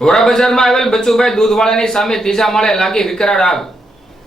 વોરા બજારમાં આવેલ બચુભાઈ દૂધવાળાની સામે ત્રીજા માળે લાગી વિકરાળ આગ।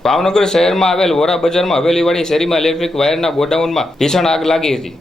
ભાવનગર શહેરમાં આવેલ વોરા બજારમાં હવેલીવાડી શેરીમાં ઇલેક્ટ્રિક વાયરના ગોડાઉનમાં ભીષણ આગ લાગી હતી।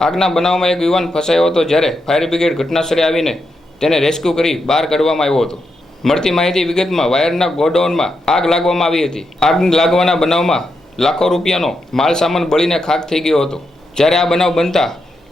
આગના બનાવમાં એક યુવાન ફસાયો હતો, જ્યારે ફાયર બ્રિગેડ ઘટનાસ્થળે આવીને તેને રેસ્ક્યુ કરી બહાર કાઢવામાં આવ્યો હતો। મળતી માહિતી વિગતમાં વાયરના ગોડાઉનમાં આગ લાગવામાં આવી હતી। આગ લાગવાના બનાવમાં લાખો રૂપિયાનો માલ સામાન બળીને ખાખ થઈ ગયો હતો, જ્યારે આ બનાવ બનતા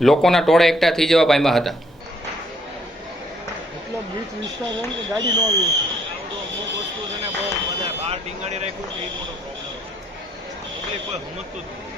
લોકોના ટોળા એકઠા થઈ જવા પામ્યા હતા। बीच विस्तार है कि गाड़ी नो આવી તો અમુક વસ્તુ છે ને બહુ બધા બહાર ટીંગાડી રાખ્યું છે, એ મોટો પ્રોબ્લેમ છે। પબ્લિક કોઈ સમજતું જ નથી।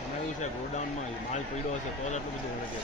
બનાવ્યું છે ગોડાઉનમાં માલ પડ્યો હશે તો જ આટલું બધું વળગે।